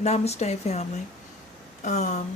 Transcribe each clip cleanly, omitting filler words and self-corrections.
Namaste, family. Um,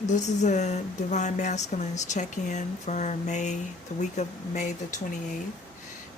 this is a Divine Masculines check-in for the week of May the 28th.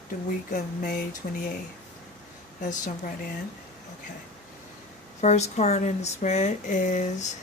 The week of May 28th. Let's jump right in. Okay. First card in the spread is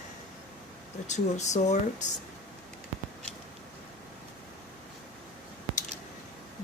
the Two of Swords,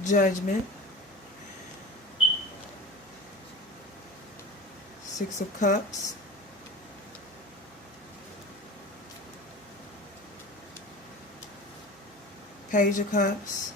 Judgment, Six of Cups, Page of Cups,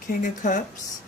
King of Cups,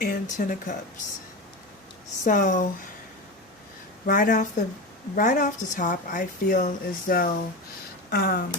and Ten of Cups. So right off the top, I feel as though the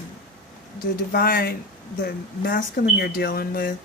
masculine you're dealing with,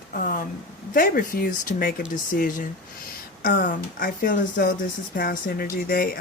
they refuse to make a decision. I feel as though this is past energy. They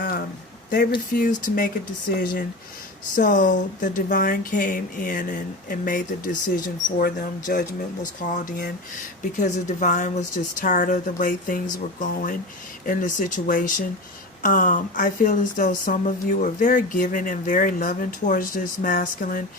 refuse to make a decision. So the divine came in and made the decision for them. Judgment was called in because the divine was just tired of the way things were going in the situation. I feel as though some of you are very giving and very loving towards this masculine,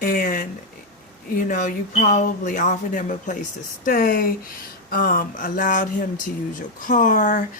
and you probably offered him a place to stay, allowed him to use your car,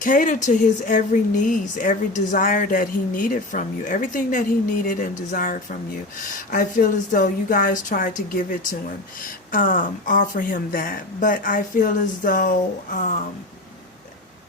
catered to his every needs, every desire that he needed from you, everything that he needed and desired from you. I feel as though you guys tried to give it to him, offer him that, but I feel as though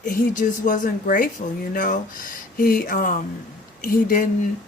he just wasn't grateful. He didn't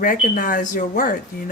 recognize your worth. He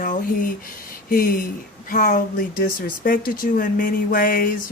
probably disrespected you in many ways,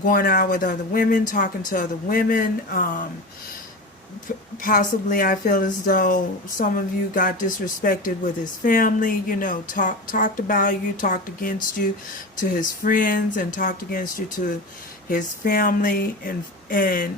going out with other women, talking to other women. Possibly I feel as though some of you got disrespected with his family, talked about you, talked against you to his friends, and talked against you to his family, and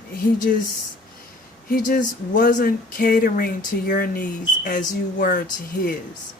he just wasn't catering to your needs as you were to his.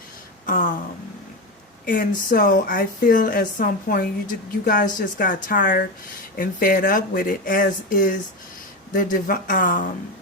And so I feel at some point you guys just got tired and fed up with it, as is the divine,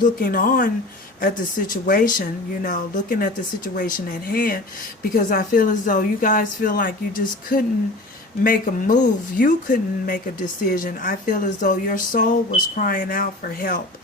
looking on at the situation, looking at the situation at hand, because I feel as though you guys feel like you just couldn't make a move. You couldn't make a decision. I feel as though your soul was crying out for help.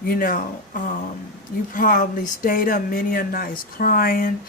You probably stayed up many a nights crying,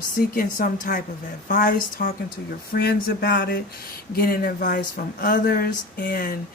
seeking some type of advice, talking to your friends about it, getting advice from others, and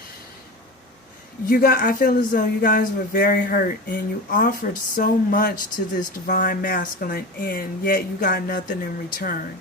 I feel as though you guys were very hurt, and you offered so much to this divine masculine, and yet you got nothing in return.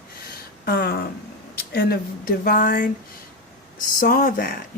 And the divine saw that,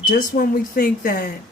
just when we think that,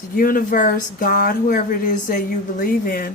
the universe, God, whoever it is that you believe in,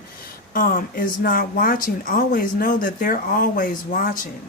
is not watching, always know that they're always watching,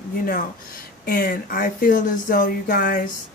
And I feel as though you guys,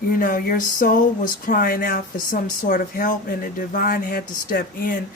your soul was crying out for some sort of help, and the divine had to step in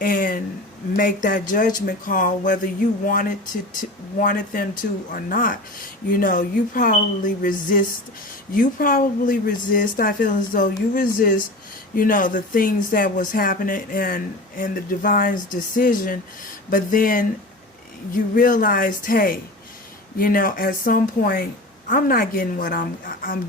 and make that judgment call, whether you wanted them to or not. You probably resist. I feel as though you resist, the things that was happening and the divine's decision. But then you realized, hey, at some point, I'm not getting what I'm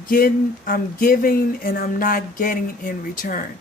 giving, and I'm not getting in return.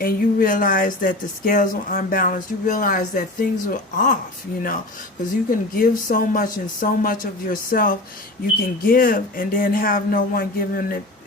And you realize that the scales were unbalanced. You realize that things were off, because you can give so much, and so much of yourself you can give, and then have no one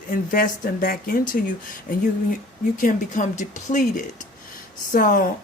investing back into you, and you can become depleted. So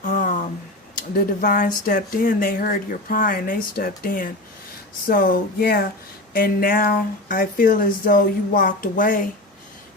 the divine stepped in. They heard your cry, and they stepped in. So yeah, and now I feel as though you walked away.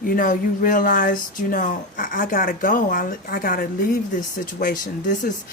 You realized, I gotta go. I gotta leave this situation. This is,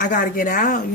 I got to get out.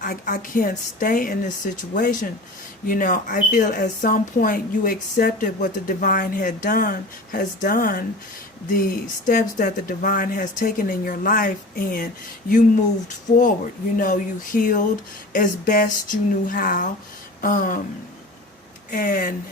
I can't stay in this situation. I feel at some point you accepted what the divine has done, the steps that the divine has taken in your life, and you moved forward. You healed as best you knew how, and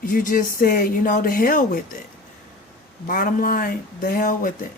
you just said, the hell with it. Bottom line, the hell with it,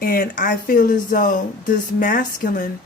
And I feel as though this masculine,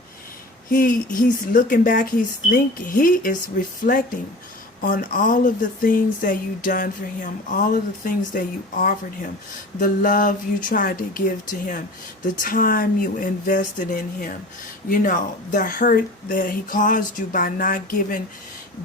he's looking back, he's thinking, he is reflecting on all of the things that you done for him, all of the things that you offered him, the love you tried to give to him, the time you invested in him, the hurt that he caused you by not giving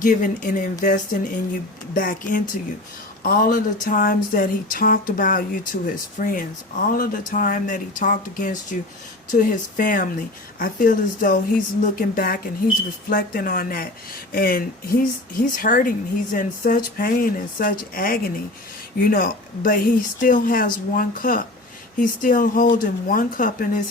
and investing in you back into you. All of the times that he talked about you to his friends, all of the time that he talked against you to his family, I feel as though he's looking back and he's reflecting on that, and he's hurting. He's in such pain and such agony, but he still has one cup. He's still holding one cup in his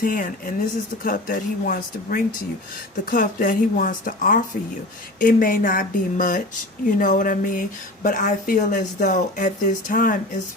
hand, and this is the cup that he wants to bring to you, the cup that he wants to offer you. It may not be much, you know what I mean, but I feel as though at this time is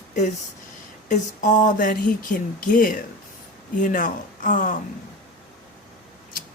all that he can give, and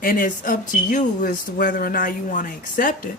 it's up to you as to whether or not you want to accept it,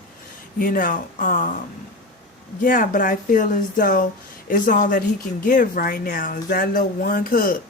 but I feel as though it's all that he can give right now. Is that little one cup?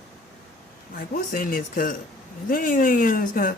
Like, what's in this cup? Is there anything in this cup?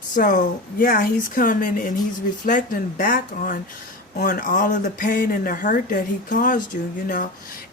So yeah, he's coming and he's reflecting back on all of the pain and the hurt that he caused you,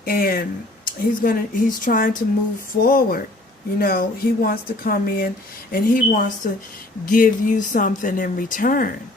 and he's trying to move forward. He wants to come in and he wants to give you something in return.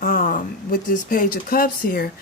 With this Page of Cups here,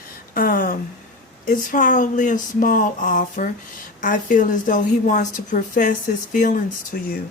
it's probably a small offer. I feel as though he wants to profess his feelings to you.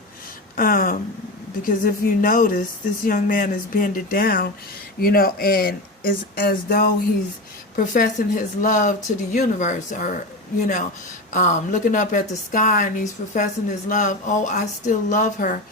Because if you notice, this young man is bended down, and it's as though he's professing his love to the universe, or, looking up at the sky, and he's professing his love. Oh, I still love her.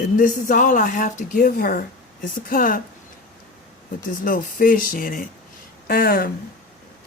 And this is all I have to give her. It's a cup with this little fish in it.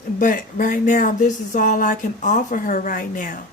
But right now, this is all I can offer her right now.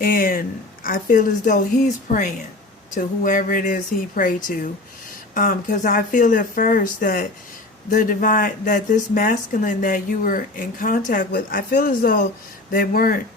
And I feel as though he's praying to whoever it is he prayed to. Because I feel at first that that this masculine that you were in contact with, I feel as though they weren't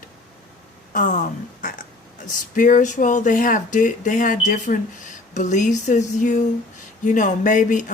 spiritual. They had different beliefs as you. Maybe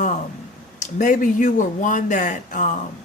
you were one that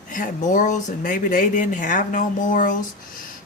had morals, and maybe they didn't have no morals.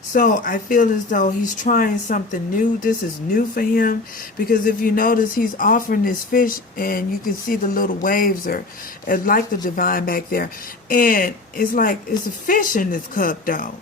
So I feel as though he's trying something new. This is new for him, because if you notice, he's offering this fish, and you can see the little waves are like the divine back there. And it's like it's a fish in this cup, though,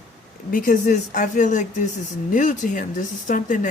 because I feel like this is new to him. This is something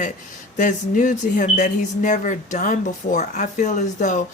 that's new to him that he's never done before. I feel as though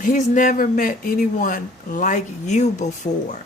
he's never met anyone like you before,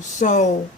so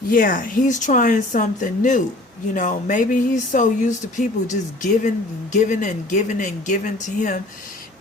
yeah, he's trying something new. Maybe he's so used to people just giving to him,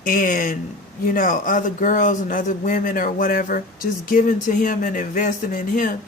and other girls and other women or whatever just giving to him and investing in him,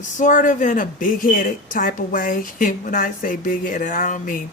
sort of in a big-headed type of way. When I say big-headed, I don't mean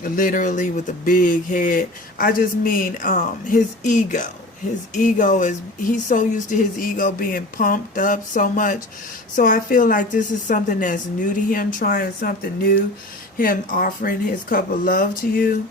literally with a big head. I just mean his ego. His ego he's so used to his ego being pumped up so much. So I feel like this is something that's new to him, trying something new, him offering his cup of love to you.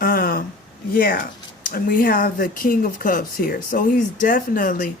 Yeah. And we have the King of Cups here. So he's definitely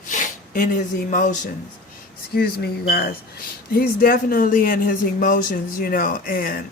in his emotions. Excuse me, you guys. He's definitely in his emotions, and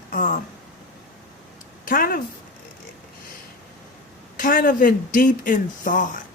kind of deep in thought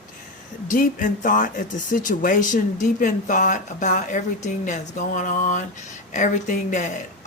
at the situation, deep in thought about everything that's going on,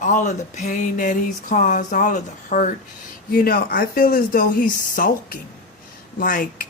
all of the pain that he's caused, all of the hurt. I feel as though he's sulking. Like,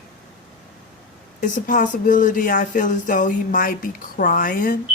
it's a possibility. I feel as though he might be crying,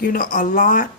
a lot,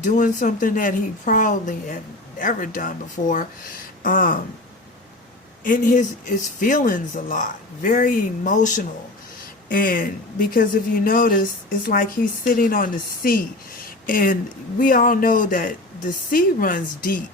doing something that he probably had never done before. In his feelings a lot, very emotional. And because if you notice, it's like he's sitting on the sea, and we all know that the sea runs deep,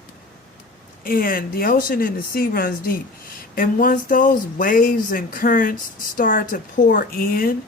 and the ocean and the sea runs deep. And once those waves and currents start to pour in,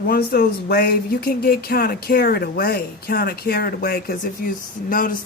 once those waves, you can get kind of carried away, because if you notice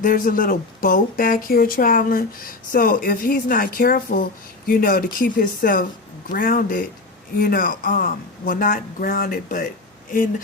there's a little boat back here traveling. So if he's not careful, to keep himself grounded, well, not grounded, but in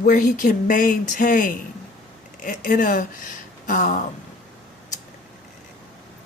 where he can maintain in an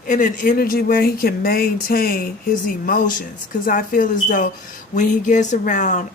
energy where he can maintain his emotions. Because I feel as though when he gets around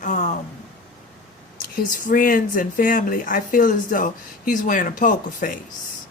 his friends and family, I feel as though he's wearing a poker face.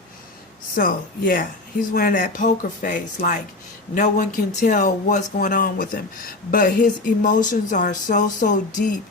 So yeah, he's wearing that poker face, like no one can tell what's going on with him. But his emotions are so deep,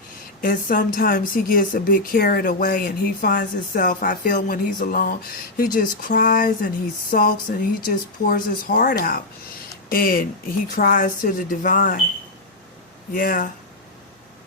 and sometimes he gets a bit carried away, and he finds himself, I feel, when he's alone, he just cries and he sulks and he just pours his heart out, and he cries to the divine. Yeah.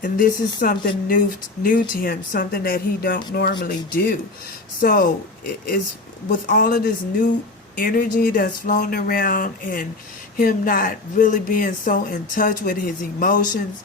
And this is something new to him, something that he don't normally do. So it's with all of this new energy that's floating around, and him not really being so in touch with his emotions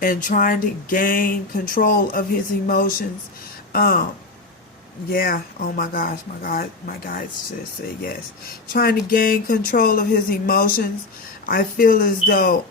and trying to gain control of his emotions. Yeah, oh my gosh, my guides just said yes. Trying to gain control of his emotions. I feel as though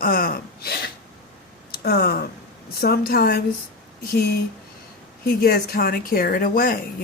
sometimes he gets kind of carried away,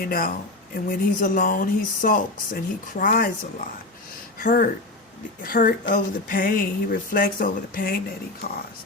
and when he's alone, he sulks and he cries a lot, hurt over the pain. He reflects over the pain that he caused.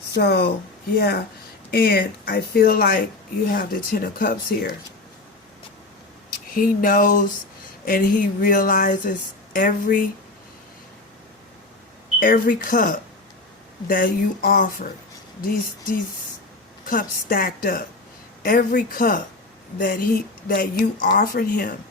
So yeah, and I feel like you have the Ten of Cups here. He knows and he realizes every cup that you offer. These cups stacked up. Every cup that you offered him,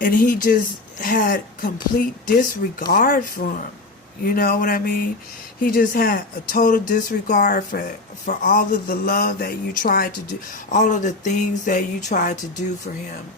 and he just had complete disregard for him. You know what I mean? He just had a total disregard for all of the love that you tried to do, all of the things that you tried to do for him.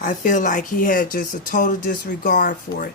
I feel like he had just a total disregard for it.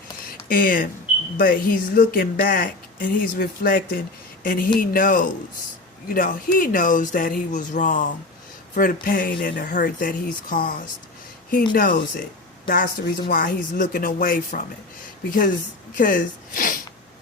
But he's looking back and he's reflecting, and he knows, that he was wrong for the pain and the hurt that he's caused. He knows it. That's the reason why he's looking away from it. Because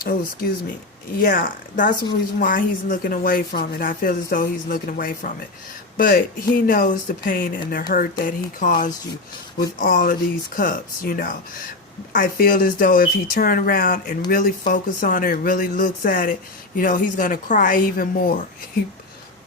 oh, excuse me. Yeah, that's the reason why he's looking away from it. I feel as though he's looking away from it. But he knows the pain and the hurt that he caused you with all of these cups, I feel as though if he turned around and really focused on it and really looks at it, he's going to cry even more. He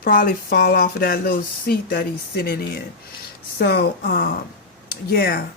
probably fall off of that little seat that he's sitting in. So, yeah.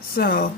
So,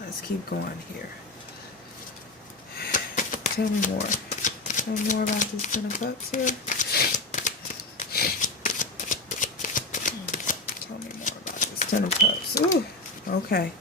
let's keep going here. Tell me more. Tell me more about this Ten of Cups here. Tell me more about this Ten of Cups. Ooh, okay.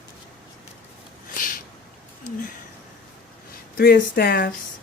Three of Staffs.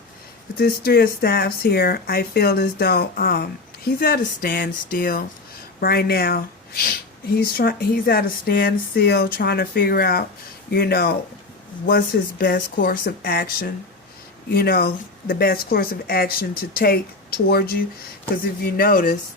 With this Three of Staffs here, I feel as though he's at a standstill right now. He's at a standstill trying to figure out, what's his best course of action. The best course of action to take towards you. Because if you notice,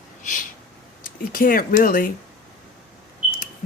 he can't really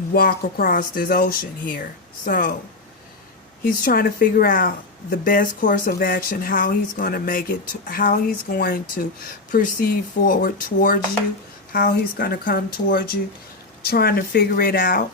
walk across this ocean here. So he's trying to figure out the best course of action, how he's going to make it, how he's going to proceed forward towards you, how he's going to come towards you, trying to figure it out.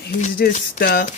He's just stuck.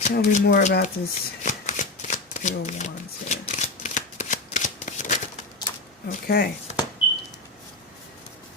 Tell me more about this Pair of Wands here. Okay.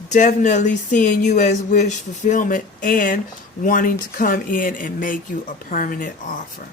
Definitely seeing you as wish fulfillment and wanting to come in and make you a permanent offer.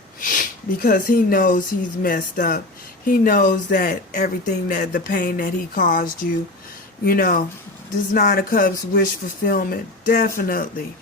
because he knows he's messed up. He knows that everything, that the pain that he caused you, you know, this is not a Cub's wish fulfillment. Definitely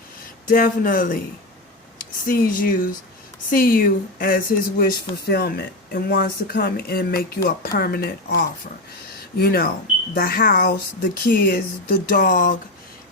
see you as his wish fulfillment, and wants to come and make you a permanent offer. You know, the house, the kids, the dog,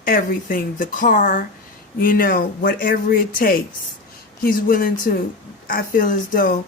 everything, the car, you know, whatever it takes. He's willing to, I feel as though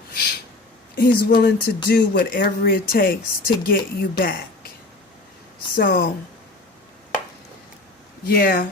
he's willing to do whatever it takes to get you back. So, yeah,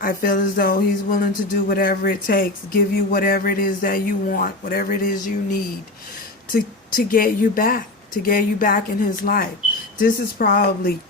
I feel as though he's willing to do whatever it takes, give you whatever it is that you want, whatever it is you need to get you back, in his life. This is probably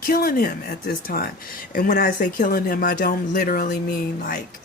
killing him at this time. And when I say killing him, I don't literally mean like,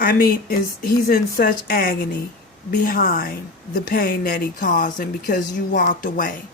I mean, he's in such agony behind the pain that he caused, and because you walked away.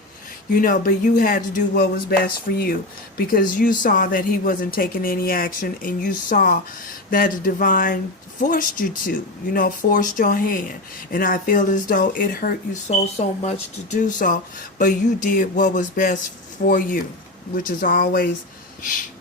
You know, but you had to do what was best for you, because you saw that he wasn't taking any action, and you saw that the divine forced you to, you know, forced your hand. And I feel as though it hurt you so much to do so, but you did what was best for you, which is always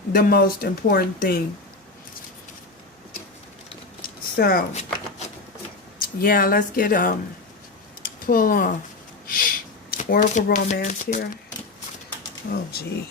the most important thing. So, yeah, let's get pull on Oracle Romance here. Oh, gee.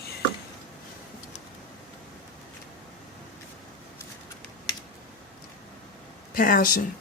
Passion.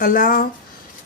Allow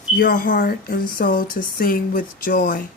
your heart and soul to sing with joy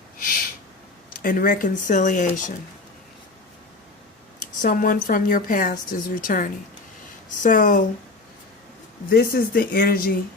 and reconciliation. Someone from your past is returning. So, this is the energy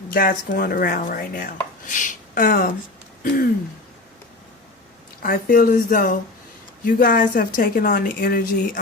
that's going around right now. I feel as though you guys have taken on the energy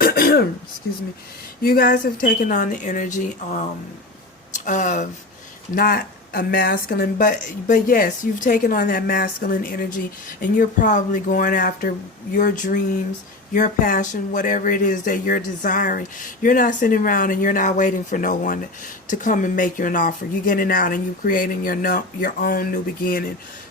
excuse me. You guys have taken on the energy of not a masculine, but yes, you've taken on that masculine energy, and you're probably going after your dreams, your passion, whatever it is that you're desiring. You're not sitting around and you're not waiting for no one to come and make you an offer. You're getting out and you're creating your own new beginning,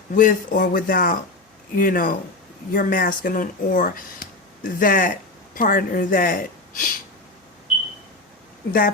with or without, you know, your masculine or that partner, that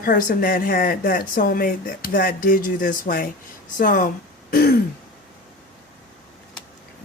person that had that soulmate that did you this way. So,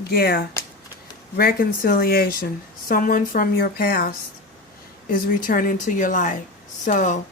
yeah, reconciliation. Someone from your past is returning to your life. So,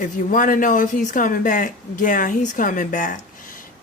if you want to know if he's coming back, yeah, he's coming back.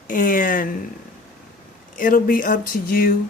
And it'll be up to you.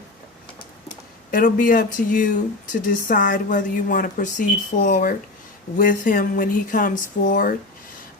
It'll be up to you to decide whether you want to proceed forward with him when he comes forward.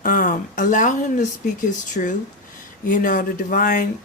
Allow him to speak his truth. You know, the divine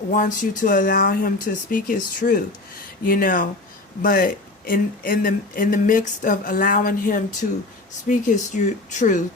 wants you to allow him to speak his truth, you know, but in the midst of allowing him to speak his truth,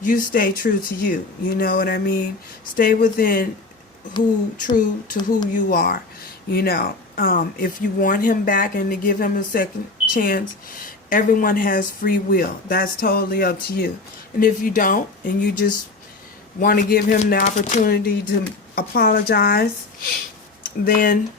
you stay true to you. You know what I mean? Stay within true to who you are. You know, if you want him back and to give him a second chance, everyone has free will. That's totally up to you. And if you don't, and you just want to give him the opportunity to apologize, then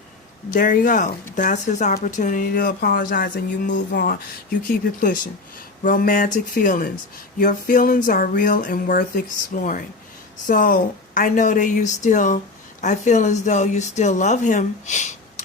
there you go. That's his opportunity to apologize, and you move on. You keep it pushing. Romantic feelings. Your feelings are real and worth exploring. So I know that I feel as though you still love him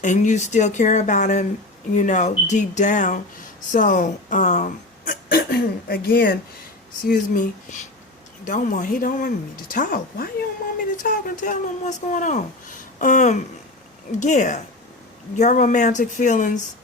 and you still care about him, you know, deep down. So, again, excuse me, he don't want me to talk. Why you don't want me to talk and tell him what's going on? Yeah, your romantic feelings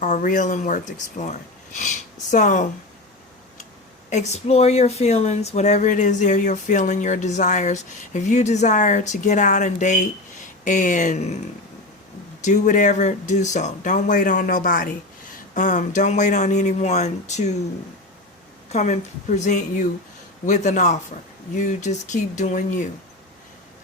are real and worth exploring. So, explore your feelings, whatever it is there you're feeling, your desires. If you desire to get out and date and do whatever, do so. Don't wait on nobody. Don't wait on anyone to come and present you with an offer. You just keep doing you.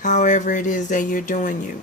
however it is that you're doing you.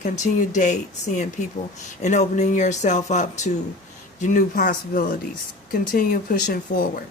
Continue seeing people and opening yourself up to your new possibilities. Continue pushing forward.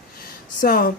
So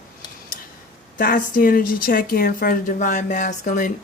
that's the energy check-in for the Divine Masculine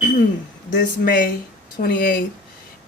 this May 28th.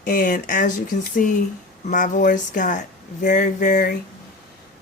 And as you can see, my voice got very, very,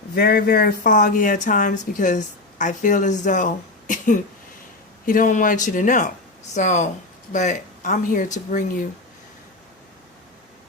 very, very foggy at times because I feel as though he don't want you to know. So, but I'm here to bring you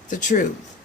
the truth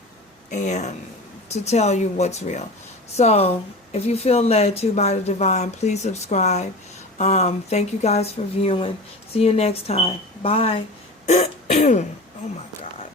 and to tell you what's real. So, if you feel led to by the divine, please subscribe. Thank you guys for viewing. See you next time. Bye. Oh my God.